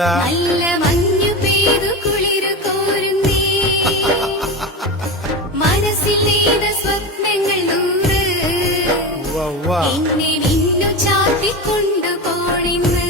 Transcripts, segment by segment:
എന്താ നല്ല മഞ്ഞു പെയ്തു കുളിരു കോരുന്നേ മനസ്സിൽ നെയ്ത സ്വപ്നങ്ങൾ നൂറ് എന്നെ നിന്നു ചാത്തിക്കൊണ്ടു പോണിന്ന്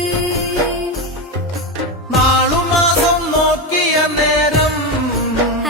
നാളുമാസം നോക്കിയ നേരം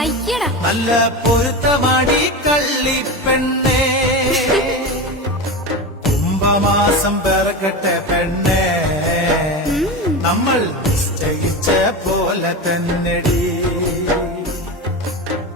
അയ്യടാ നല്ല പൊരുത്തമാടി കള്ളിപ്പെണ്ണേ കുംഭമാസം പിറക്കട്ടെ പെണ്ണേ നമ്മൾ നിശ്ചയിച്ച പോലെ തന്നെടി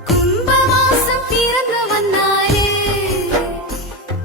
കുംഭമാസം പിറന്നു വന്നാല്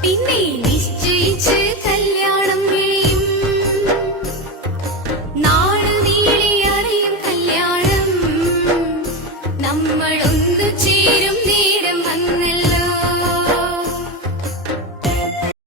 പിന്നെ നിശ്ചയിച്ച് കല്യാണം